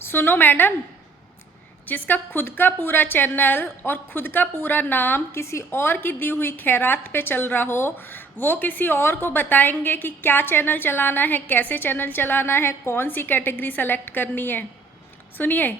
सुनो मैडम, जिसका खुद का पूरा चैनल और खुद का पूरा नाम किसी और की दी हुई खैरात पे चल रहा हो, वो किसी और को बताएंगे कि क्या चैनल चलाना है, कैसे चैनल चलाना है, कौन सी कैटेगरी सेलेक्ट करनी है। सुनिए,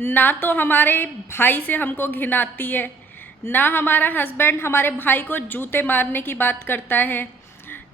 ना तो हमारे भाई से हमको घिन आती है, ना हमारा हस्बैंड हमारे भाई को जूते मारने की बात करता है,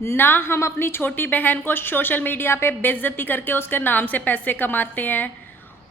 ना हम अपनी छोटी बहन को सोशल मीडिया पे बेइज्जती करके उसके नाम से पैसे कमाते हैं।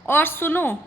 और सुनो,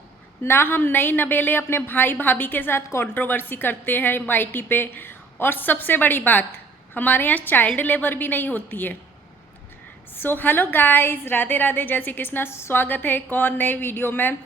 ना हम नई नवेले अपने भाई भाभी के साथ कंट्रोवर्सी करते हैं वाईटी पे। और सबसे बड़ी बात, हमारे यहाँ चाइल्ड लेबर भी नहीं होती है। So hello guys, Radhe Radhe, जय श्री कृष्णा। स्वागत है एक और नए वीडियो में।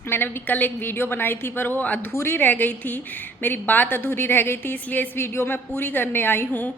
मैंने भी कल एक वीडियो बनाई थी पर वो अधूरी रह गई थी, मेरी बात अधूरी रह गई थी, इसलिए इस वीडियो में पूरी करने आई हूँ।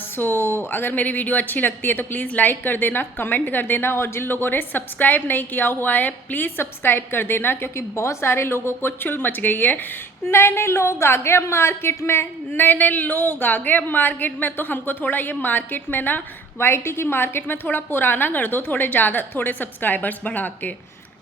सो अगर मेरी वीडियो अच्छी लगती है तो प्लीज़ लाइक कर देना, कमेंट कर देना, और जिन लोगों ने सब्सक्राइब नहीं किया हुआ है प्लीज़ सब्सक्राइब कर देना, क्योंकि बहुत सारे लोगों को चुल मच गई है। नए नए लोग आ गए अब मार्केट में, नए नए लोग आ गए अब मार्केट में, तो हमको थोड़ा ये मार्केट में ना, वाईटी की मार्केट में थोड़ा पुराना कर दो, थोड़े ज़्यादा, थोड़े सब्सक्राइबर्स बढ़ा के।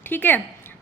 ठीक है,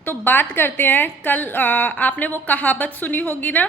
तो बात करते हैं। कल आपने वो कहावत सुनी होगी ना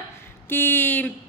कि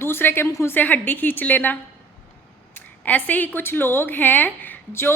दूसरे के मुंह से हड्डी खींच लेना। ऐसे ही कुछ लोग हैं जो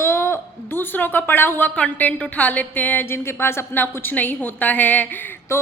दूसरों का पड़ा हुआ कंटेंट उठा लेते हैं, जिनके पास अपना कुछ नहीं होता है। तो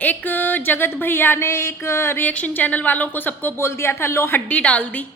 एक जगत भैया ने एक रिएक्शन चैनल वालों को सबको बोल दिया था, लो हड्डी डाल दी,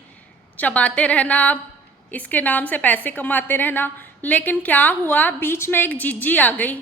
चबाते रहना, आप इसके नाम से पैसे कमाते रहना। लेकिन क्या हुआ, बीच में एक जीजी आ गई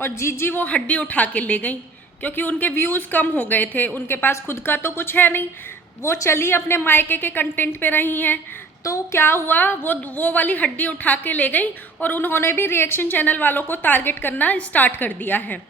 और जीजी वो हड्डी उठा के ले गई, क्योंकि उनके व्यूज़ कम हो गए थे, उनके पास खुद का तो कुछ है नहीं, वो चली अपने मायके के कंटेंट पे रही हैं। तो क्या हुआ, वो वाली हड्डी उठा के ले गई और उन्होंने भी रिएक्शन चैनल वालों को टारगेट करना स्टार्ट कर दिया है।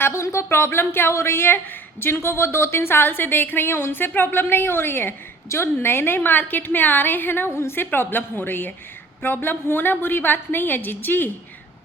अब उनको प्रॉब्लम क्या हो रही है, जिनको वो 2-3 साल से देख रही हैं उनसे प्रॉब्लम नहीं हो रही है, जो नए नए मार्केट में आ रहे हैं ना उनसे प्रॉब्लम हो रही है। प्रॉब्लम होना बुरी बात नहीं है जीजी,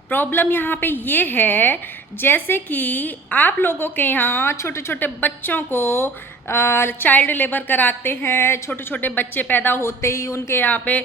प्रॉब्लम यहाँ पे ये है, जैसे कि आप लोगों के यहाँ छोटे छोटे बच्चों को चाइल्ड लेबर कराते हैं, छोटे छोटे बच्चे पैदा होते ही उनके यहाँ पे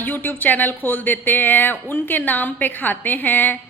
यूट्यूब चैनल खोल देते हैं, उनके नाम पे खाते हैं।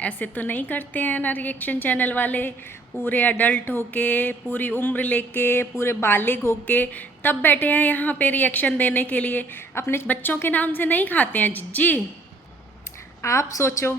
ऐसे तो नहीं करते हैं ना रिएक्शन चैनल वाले, पूरे अडल्ट होके, पूरी उम्र लेके, पूरे बालिग होके तब बैठे हैं यहाँ पे रिएक्शन देने के लिए, अपने बच्चों के नाम से नहीं खाते हैं जी। आप सोचो,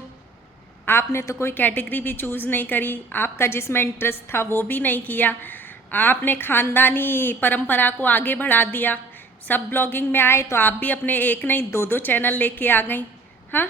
आपने तो कोई कैटेगरी भी चूज़ नहीं करी, आपका जिसमें इंटरेस्ट था वो भी नहीं किया, आपने ख़ानदानी परंपरा को आगे बढ़ा दिया। सब ब्लॉगिंग में आए तो आप भी अपने एक नहीं 2-2 चैनल लेके आ गई। हाँ,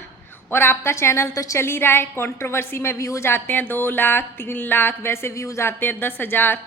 और आपका चैनल तो चल ही रहा है, कंट्रोवर्सी में व्यूज़ आते हैं 2 लाख 3 लाख, वैसे व्यूज़ आते हैं 10,000।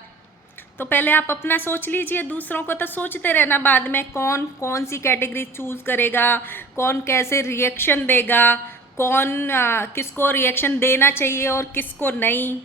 तो पहले आप अपना सोच लीजिए, दूसरों को तो सोचते रहना बाद में, कौन कौन सी कैटेगरी चूज़ करेगा, कौन कैसे रिएक्शन देगा, कौन किसको रिएक्शन देना चाहिए और किसको नहीं।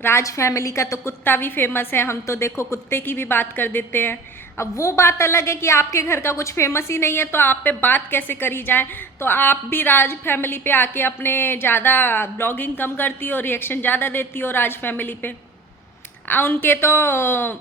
राज फैमिली का तो कुत्ता भी फेमस है, हम तो देखो कुत्ते की भी बात कर देते हैं। अब वो बात अलग है कि आपके घर का कुछ फेमस ही नहीं है तो आप पे बात कैसे करी जाए। तो आप भी राज फैमिली पे आके अपने ज़्यादा ब्लॉगिंग कम करती हो, रिएक्शन ज़्यादा देती हो राज फैमिली पे। उनके तो,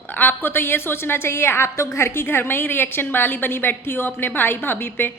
आपको तो ये सोचना चाहिए, आप तो घर की घर में ही रिएक्शन वाली बनी बैठी हो अपने भाई भाभी पे।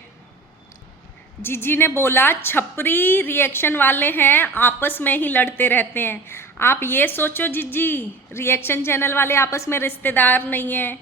जीजी ने बोला छपरी रिएक्शन वाले हैं, आपस में ही लड़ते रहते हैं। आप ये सोचो जीजी, रिएक्शन चैनल वाले आपस में रिश्तेदार नहीं हैं,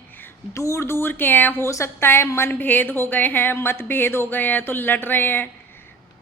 दूर दूर के हैं, हो सकता है मन भेद हो गए हैं, मतभेद हो गए हैं तो लड़ रहे हैं,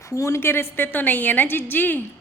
खून के रिश्ते तो नहीं है ना जीजी।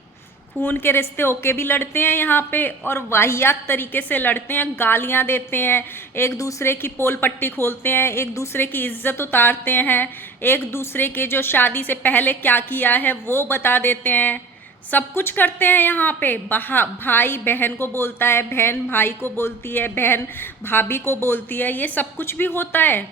खून के रिश्ते होके भी लड़ते हैं यहाँ पे, और वाहियात तरीके से लड़ते हैं, गालियाँ देते हैं, एक दूसरे की पोल पट्टी खोलते हैं, एक दूसरे की इज्जत उतारते हैं, एक दूसरे के जो शादी से पहले क्या किया है वो बता देते हैं, सब कुछ करते हैं यहाँ पे। भाई बहन को बोलता है, बहन भाई को बोलती है, बहन भाभी को बोलती है, ये सब कुछ भी होता है।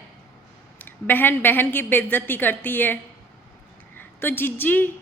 बहन बहन की बेइज्जती करती है। तो जीजी,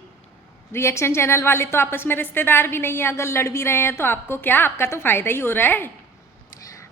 रिएक्शन चैनल वाले तो आपस में रिश्तेदार भी नहीं है, अगर लड़ भी रहे हैं तो आपको क्या, आपका तो फ़ायदा ही हो रहा है।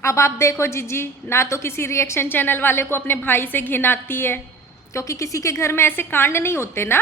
अब आप देखो जीजी, ना तो किसी रिएक्शन चैनल वाले को अपने भाई से घिन आती है, क्योंकि किसी के घर में ऐसे कांड नहीं होते ना,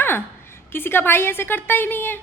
किसी का भाई ऐसे करता ही नहीं है,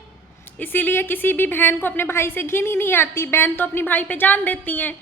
इसीलिए किसी भी बहन को अपने भाई से घिन ही नहीं आती, बहन तो अपनी भाई पे जान देती हैं।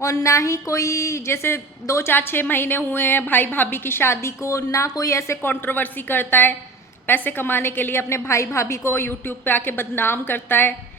और ना ही कोई, जैसे 2-4-6 महीने हुए हैं भाई भाभी की शादी को, ना कोई ऐसे कंट्रोवर्सी करता है। पैसे कमाने के लिए अपने भाई भाभी को यूट्यूब पे आके बदनाम करता है,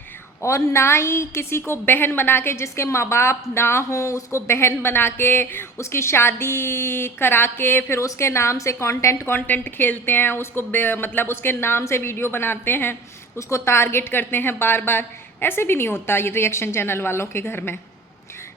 और ना ही किसी को बहन बना के, जिसके माँ बाप ना हो उसको बहन बना के उसकी शादी करा के फिर उसके नाम से कंटेंट खेलते हैं, उसको मतलब उसके नाम से वीडियो बनाते हैं, उसको टारगेट करते हैं बार बार। ऐसे भी नहीं होता ये रिएक्शन चैनल वालों के घर में।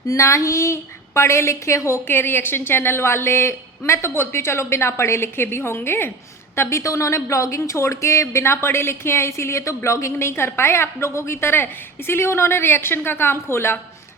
ना ही पढ़े लिखे हो के रिएक्शन चैनल वाले, मैं तो बोलती हूँ चलो बिना पढ़े लिखे भी होंगे, तभी तो उन्होंने ब्लॉगिंग छोड़ के, बिना पढ़े लिखे हैं इसीलिए तो ब्लॉगिंग नहीं कर पाए आप लोगों की तरह, इसीलिए उन्होंने रिएक्शन का काम खोला।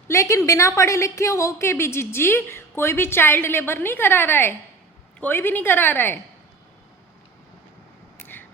लेकिन बिना पढ़े लिखे हो के भी जीजी कोई भी चाइल्ड लेबर नहीं करा रहा है, कोई भी नहीं करा रहा है।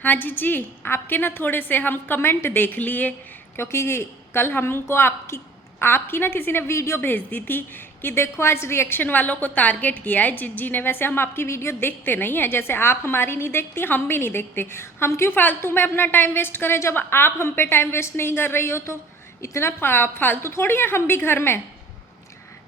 हाँ जीजी, आपके ना थोड़े से हम कमेंट देख लिए, क्योंकि कल हमको आपकी ना किसी ने वीडियो भेज दी थी कि देखो आज रिएक्शन वालों को टारगेट किया है जिज्जी ने। वैसे हम आपकी वीडियो देखते नहीं है, जैसे आप हमारी नहीं देखती, हम भी नहीं देखते। हम क्यों फालतू में अपना टाइम वेस्ट करें जब आप हम पे टाइम वेस्ट नहीं कर रही हो। तो इतना फालतू थोड़ी है हम भी घर में।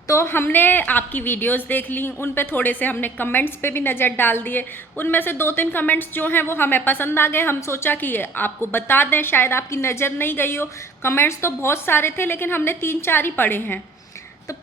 तो हमने आपकी वीडियोस देख ली, उन पे थोड़े से हमने कमेंट्स पे भी नज़र डाल दिए। उनमें से 2-3 कमेंट्स जो हैं वो हमें पसंद आ गए। हम सोचा कि आपको बता दें, शायद आपकी नज़र नहीं गई हो। कमेंट्स तो बहुत सारे थे लेकिन हमने 3-4 ही पढ़े हैं। तो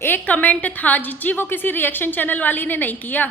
एक कमेंट था जीजी, वो किसी रिएक्शन चैनल वाली ने नहीं किया,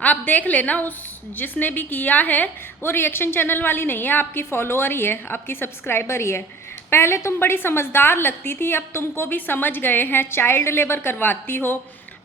आप देख लेना। उस जिसने भी किया है वो रिएक्शन चैनल वाली नहीं है, आपकी फॉलोअर ही है, आपकी सब्सक्राइबर ही है। पहले तुम बड़ी समझदार लगती थी, अब तुमको भी समझ गए हैं, चाइल्ड लेबर करवाती हो।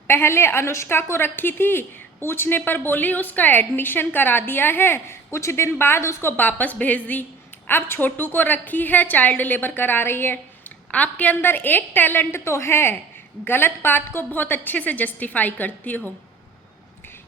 पहले अनुष्का को रखी थी, पूछने पर बोली उसका एडमिशन करा दिया है, कुछ दिन बाद उसको वापस भेज दी। अब छोटू को रखी है, चाइल्ड लेबर करा रही है। आपके अंदर एक टैलेंट तो है, गलत बात को बहुत अच्छे से जस्टिफाई करती हो।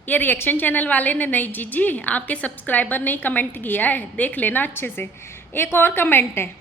ये रिएक्शन चैनल वाले ने नहीं जीजी, आपके सब्सक्राइबर ने कमेंट किया है, देख लेना अच्छे से। एक और कमेंट है,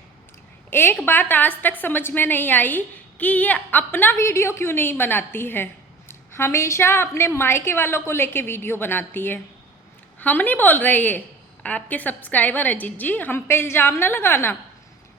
एक बात आज तक समझ में नहीं आई कि ये अपना वीडियो क्यों नहीं बनाती है, हमेशा अपने मायके वालों को लेके वीडियो बनाती है। हम नहीं बोल रहे, ये आपके सब्सक्राइबर है जीजी, हम पे इल्ज़ाम ना लगाना।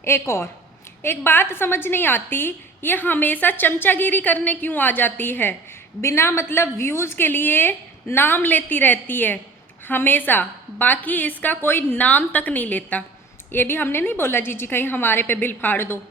एक बात समझ नहीं आती, ये हमेशा चमचागिरी करने क्यों आ जाती है, बिना मतलब व्यूज़ के लिए नाम लेती रहती है हमेशा, बाकी इसका कोई नाम तक नहीं लेता। ये भी हमने नहीं बोला जीजी कहीं हमारे पे बिल फाड़ दो,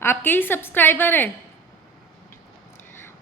आपके ही सब्सक्राइबर है।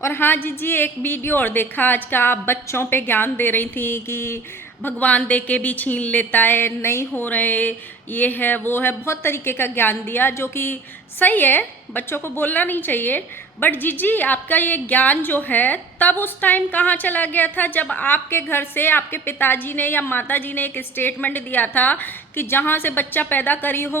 और हाँ जीजी, एक वीडियो और देखा आज का, आप बच्चों पे ज्ञान दे रही थी कि भगवान दे के भी छीन लेता है, नहीं हो रहे, ये है वो है, बहुत तरीके का ज्ञान दिया जो कि सही है, बच्चों को बोलना नहीं चाहिए। बट जीजी आपका ये ज्ञान जो है तब उस टाइम कहाँ चला गया था जब आपके घर से आपके पिताजी ने या माताजी ने एक स्टेटमेंट दिया था कि जहाँ से बच्चा पैदा करी हो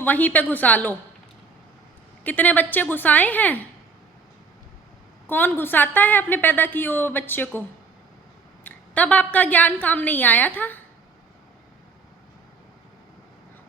वहीं पे घुसा लो। कितने बच्चे घुसाए हैं, कौन घुसाता है अपने पैदा किए हुए बच्चे को। तब आपका ज्ञान काम नहीं आया था।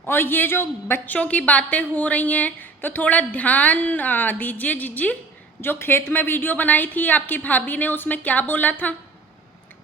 और ये जो बच्चों की बातें हो रही हैं तो थोड़ा ध्यान दीजिए जीजी। जो खेत में वीडियो बनाई थी आपकी भाभी ने, उसमें क्या बोला था,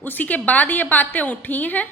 उसी के बाद ये बातें उठी हैं।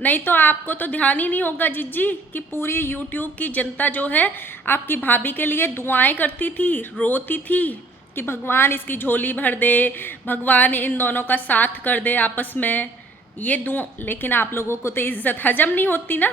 नहीं तो आपको तो ध्यान ही नहीं होगा जीजी कि पूरी यूट्यूब की जनता जो है आपकी भाभी के लिए दुआएं करती थी, रोती थी कि भगवान इसकी झोली भर दे, भगवान इन दोनों का साथ कर दे आपस में, ये लेकिन आप लोगों को तो इज्जत हजम नहीं होती ना,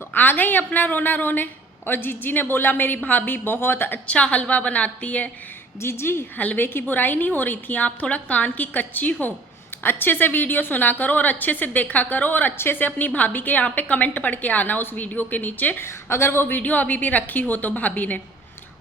तो आ गई अपना रोना रोने। और जीजी ने बोला मेरी भाभी बहुत अच्छा हलवा बनाती है। जीजी हलवे की बुराई नहीं हो रही थी, आप थोड़ा कान की कच्ची हो, अच्छे से वीडियो सुना करो और अच्छे से देखा करो, और अच्छे से अपनी भाभी के यहाँ पे कमेंट पढ़ के आना उस वीडियो के नीचे, अगर वो वीडियो अभी भी रखी हो तो भाभी ने।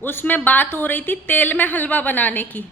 उसमें बात हो रही थी तेल में हलवा बनाने की,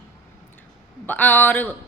और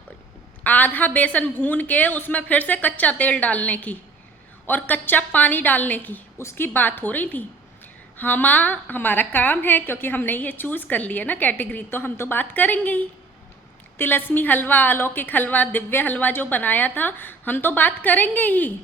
आधा बेसन भून के उसमें फिर से कच्चा तेल डालने की और कच्चा पानी डालने की, उसकी बात हो रही थी। हमारा काम है, क्योंकि हमने ये चूज़ कर लिया ना कैटेगरी, तो हम तो बात करेंगे ही। तिलस्मी हलवा, अलौकिक हलवा, दिव्य हलवा जो बनाया था, हम तो बात करेंगे ही।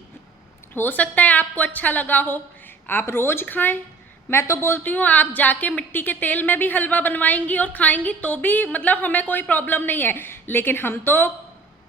हो सकता है आपको अच्छा लगा हो, आप रोज़ खाएं। मैं तो बोलती हूँ आप जाके मिट्टी के तेल में भी हलवा बनवाएंगी और खाएंगी तो भी मतलब हमें कोई प्रॉब्लम नहीं है, लेकिन हम तो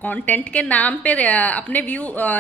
कंटेंट के नाम पे अपने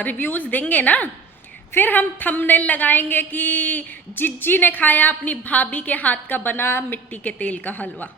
रिव्यूज़ देंगे ना। फिर हम थंबनेल लगाएंगे कि जिज्जी ने खाया अपनी भाभी के हाथ का बना मिट्टी के तेल का हलवा।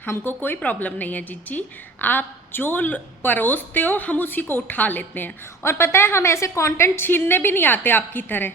हमको कोई प्रॉब्लम नहीं है जीजी, आप जो परोसते हो हम उसी को उठा लेते हैं। और पता है हम ऐसे कंटेंट छीनने भी नहीं आते आपकी तरह।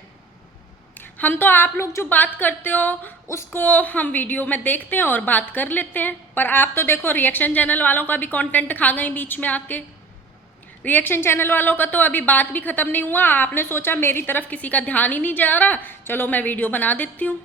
हम तो आप लोग जो बात करते हो उसको हम वीडियो में देखते हैं और बात कर लेते हैं, पर आप तो देखो रिएक्शन चैनल वालों का भी कंटेंट खा गई बीच में आके। रिएक्शन चैनल वालों का तो अभी बात भी ख़त्म नहीं हुआ, आपने सोचा मेरी तरफ किसी का ध्यान ही नहीं जा रहा, चलो मैं वीडियो बना देती हूँ।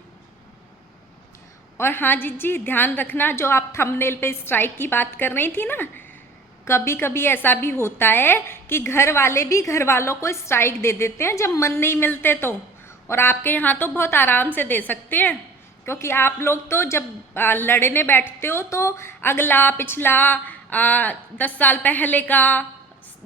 और हाँ जीजी ध्यान रखना, जो आप थंबनेल पे स्ट्राइक की बात कर रही थी ना, कभी कभी ऐसा भी होता है कि घर वाले भी घर वालों को स्ट्राइक दे देते हैं जब मन नहीं मिलते तो। और आपके यहाँ तो बहुत आराम से दे सकते हैं, क्योंकि आप लोग तो जब लड़ने बैठते हो तो अगला पिछला 10 साल पहले का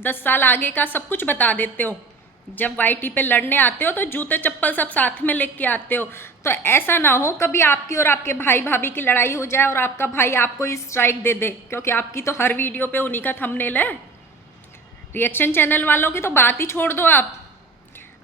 10 साल आगे का सब कुछ बता देते हो। जब वाईटी पे लड़ने आते हो तो जूते चप्पल सब साथ में लेके आते हो। तो ऐसा ना हो कभी आपकी और आपके भाई भाभी की लड़ाई हो जाए और आपका भाई आपको ही स्ट्राइक दे दे, क्योंकि आपकी तो हर वीडियो पे उन्हीं का थंबनेल है। रिएक्शन चैनल वालों की तो बात ही छोड़ दो,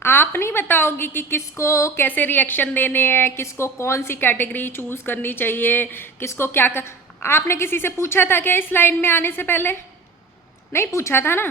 आप नहीं बताओगी कि किसको कैसे रिएक्शन देने हैं, किसको कौन सी कैटेगरी चूज़ करनी चाहिए, किसको क्या कर। आपने किसी से पूछा था क्या इस लाइन में आने से पहले? नहीं पूछा था ना।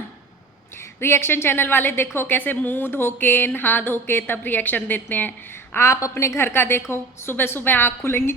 रिएक्शन चैनल वाले देखो कैसे मुंह धो के नहा धो के तब रिएक्शन देते हैं। आप अपने घर का देखो, सुबह सुबह आँख खुलेंगी,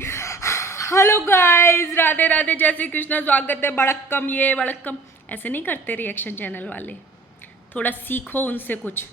हेलो गाइस, राधे राधे, जय श्री कृष्ण, स्वागत है, बड़क्कम, ये बड़क्कम, ऐसे नहीं करते रिएक्शन चैनल वाले। थोड़ा सीखो उनसे कुछ।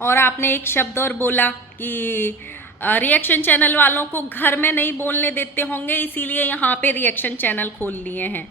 और आपने एक शब्द और बोला कि रिएक्शन चैनल वालों को घर में नहीं बोलने देते होंगे इसीलिए यहाँ पे रिएक्शन चैनल खोल लिए हैं।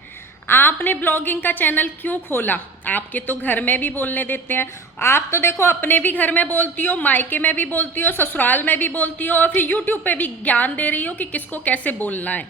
आपने ब्लॉगिंग का चैनल क्यों खोला? आपके तो घर में भी बोलने देते हैं। आप तो देखो अपने भी घर में बोलती हो, मायके में भी बोलती हो, ससुराल में भी बोलती हो, और फिर यूट्यूब पे भी ज्ञान दे रही हो कि किसको कैसे बोलना है।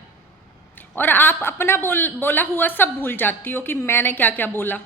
और आप अपना बोला हुआ सब भूल जाती हो कि मैंने क्या क्या बोला।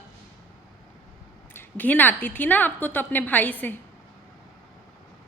घिन आती थी ना आपको तो अपने भाई से,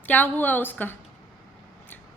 क्या हुआ उसका?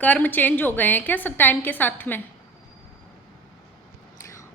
कर्म चेंज हो गए हैं क्या सब टाइम के साथ में?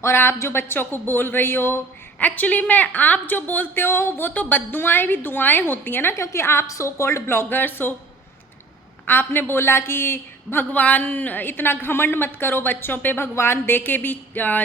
और आप जो बच्चों को बोल रही हो, एक्चुअली में आप जो बोलते हो वो तो बद्दुआएं भी दुआएं होती हैं ना, क्योंकि आप सो कॉल्ड ब्लॉगर्स हो। आपने बोला कि भगवान, इतना घमंड मत करो बच्चों पे, भगवान दे के भी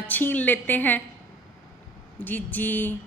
छीन लेते हैं। जी जी,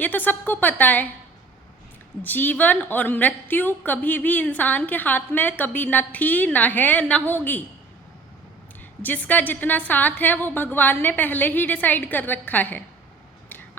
ये तो सबको पता है। जीवन और मृत्यु कभी भी इंसान के हाथ में कभी न थी, न है, न होगी। जिसका जितना साथ है वो भगवान ने पहले ही डिसाइड कर रखा है।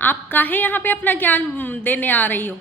आप काहे यहाँ पे अपना ज्ञान देने आ रही हो?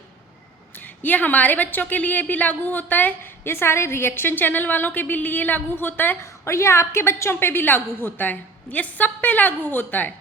ये हमारे बच्चों के लिए भी लागू होता है, ये सारे रिएक्शन चैनल वालों के भी लिए लागू होता है, और ये आपके बच्चों पे भी लागू होता है, ये सब पे लागू होता है।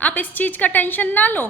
आप इस चीज़ का टेंशन ना लो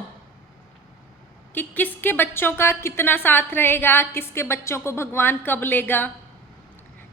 कि किसके बच्चों का कितना साथ रहेगा, किसके बच्चों को भगवान कब लेगा।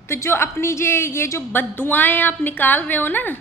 तो जो अपनी ये जो बद्दुआएं आप निकाल रहे हो ना,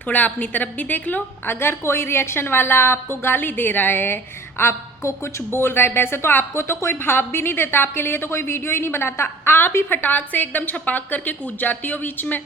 थोड़ा अपनी तरफ भी देख लो। अगर कोई रिएक्शन वाला आपको गाली दे रहा है, आपको कुछ बोल रहा है, वैसे तो आपको तो कोई भाव भी नहीं देता, आपके लिए तो कोई वीडियो ही नहीं बनाता, आप ही फटाक से एकदम छपाक करके कूद जाती हो बीच में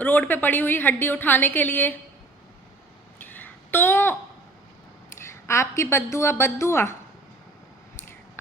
रोड पे पड़ी हुई हड्डी उठाने के लिए। तो आपकी बद्दुआ बद्दुआ,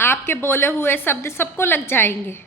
आपके बोले हुए शब्द सबको लग जाएंगे।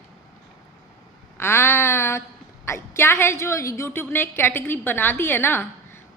क्या है जो यूट्यूब ने एक कैटेगरी बना दी है ना,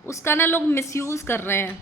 उसका ना लोग मिसयूज़ कर रहे हैं।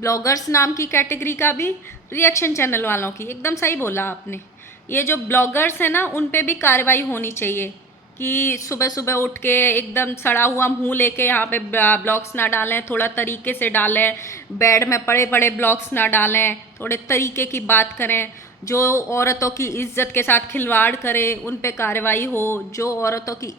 ब्लॉगर्स नाम की कैटेगरी का भी, रिएक्शन चैनल वालों की, एकदम सही बोला आपने। ये जो ब्लॉगर्स हैं ना उन पे भी कार्रवाई होनी चाहिए कि सुबह सुबह उठ के एकदम सड़ा हुआ मुंह लेके यहाँ पे ब्लॉग्स ना डालें, थोड़ा तरीके से डालें, बेड में पड़े पड़े ब्लॉग्स ना डालें, थोड़े तरीके की बात करें। जो औरतों की इज्जत के साथ खिलवाड़ करें उन पे कार्रवाई हो, जो औरतों की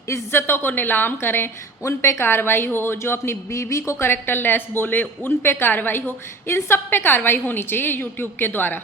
इज्जतों को नीलाम करें उन पे कार्रवाई हो, जो अपनी बीवी को करेक्टर लेस बोले उन पे कार्रवाई हो। इन सब पे कार्रवाई होनी चाहिए यूट्यूब के द्वारा,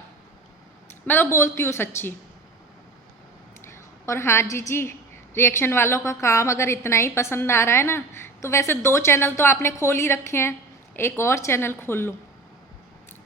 मैं तो बोलती हूँ सच्ची। और हाँ जी, रिएक्शन वालों का काम अगर इतना ही पसंद आ रहा है ना, तो वैसे 2 चैनल तो आपने खोल ही रखे हैं, एक और चैनल खोल लो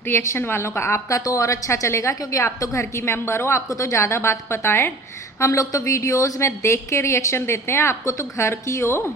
रिएक्शन वालों का। आपका तो और अच्छा चलेगा क्योंकि आप तो घर की मेंबर हो, आपको तो ज़्यादा बात पता है। हम लोग तो वीडियोस में देख के रिएक्शन देते हैं, आपको तो घर की हो,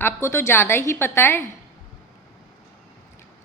आपको तो ज़्यादा ही पता है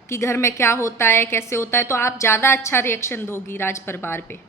कि घर में क्या होता है, कैसे होता है, तो आप ज़्यादा अच्छा रिएक्शन दोगी राज परिवार पे।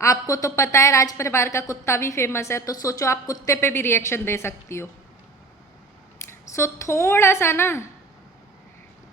आपको तो पता है राज परिवार का कुत्ता भी फेमस है, तो सोचो आप कुत्ते पे भी रिएक्शन दे सकती हो। सो थोड़ा सा ना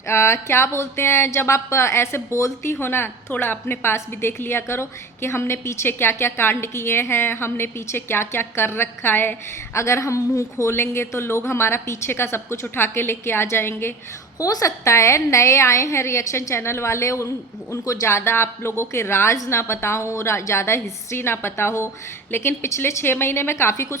क्या बोलते हैं, जब आप ऐसे बोलती हो ना, थोड़ा अपने पास भी देख लिया करो कि हमने पीछे क्या क्या कांड किए हैं, हमने पीछे क्या क्या कर रखा है। अगर हम मुंह खोलेंगे तो लोग हमारा पीछे का सब कुछ उठा के लेके आ जाएंगे। हो सकता है नए आए हैं रिएक्शन चैनल वाले, उनको ज़्यादा आप लोगों के राज ना पता हो, ज़्यादा हिस्ट्री ना पता हो, लेकिन पिछले 6 महीने में काफ़ी कुछ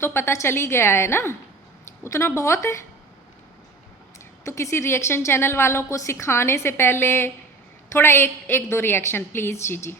तो पता चल ही गया है ना, उतना बहुत है। तो किसी रिएक्शन चैनल वालों को सिखाने से पहले थोड़ा एक दो रिएक्शन प्लीज़ जी जी,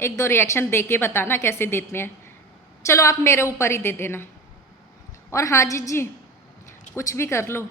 एक दो रिएक्शन दे के बताना कैसे देते हैं। चलो आप मेरे ऊपर ही दे देना। और हाँ जी जी, कुछ भी कर लो,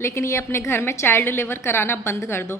लेकिन ये अपने घर में चाइल्ड लेबर कराना बंद कर दो,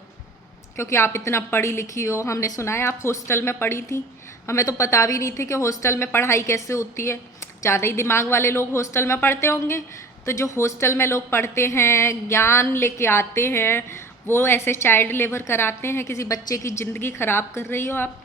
क्योंकि आप इतना पढ़ी लिखी हो। हमने सुना है आप हॉस्टल में पढ़ी थी, हमें तो पता भी नहीं थी कि हॉस्टल में पढ़ाई कैसे होती है। ज़्यादा ही दिमाग वाले लोग हॉस्टल में पढ़ते होंगे। तो जो हॉस्टल में लोग पढ़ते हैं, ज्ञान लेके आते हैं, वो ऐसे चाइल्ड लेबर कराते हैं। किसी बच्चे की ज़िंदगी ख़राब कर रही हो आप,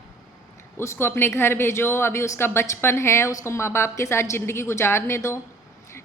उसको अपने घर भेजो, अभी उसका बचपन है, उसको माँ बाप के साथ ज़िंदगी गुजारने दो।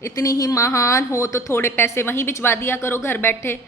इतनी ही महान हो तो थोड़े पैसे वहीं भिजवा दिया करो घर बैठे।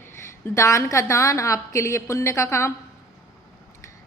दान का दान, आपके लिए पुण्य का काम।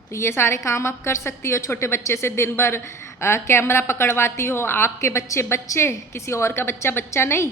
तो ये सारे काम आप कर सकती हो। छोटे बच्चे से दिन भर कैमरा पकड़वाती हो, आपके बच्चे बच्चे, किसी और का बच्चा बच्चा नहीं।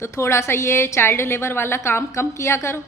तो थोड़ा सा ये चाइल्ड लेबर वाला काम कम किया करो।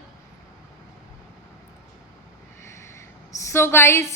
सो गाइस,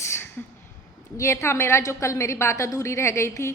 ये था मेरा, जो कल मेरी बात अधूरी रह गई थी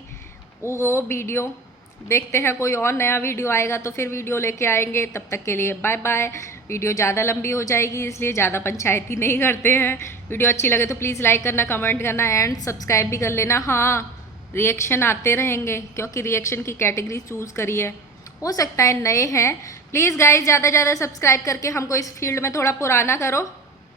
वो वीडियो। देखते हैं कोई और नया वीडियो आएगा तो फिर वीडियो लेके आएंगे। तब तक के लिए बाय बाय। वीडियो ज़्यादा लंबी हो जाएगी, इसलिए ज़्यादा पंचायती नहीं करते हैं। वीडियो अच्छी लगे तो प्लीज़ लाइक करना, कमेंट करना एंड सब्सक्राइब भी कर लेना। हाँ, रिएक्शन आते रहेंगे, क्योंकि रिएक्शन की कैटेगरी चूज़ करी है। हो सकता है नए हैं। प्लीज़ गाइज ज़्यादा ज़्यादा सब्सक्राइब करके हमको इस फील्ड में थोड़ा पुराना करो।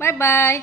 Bye bye.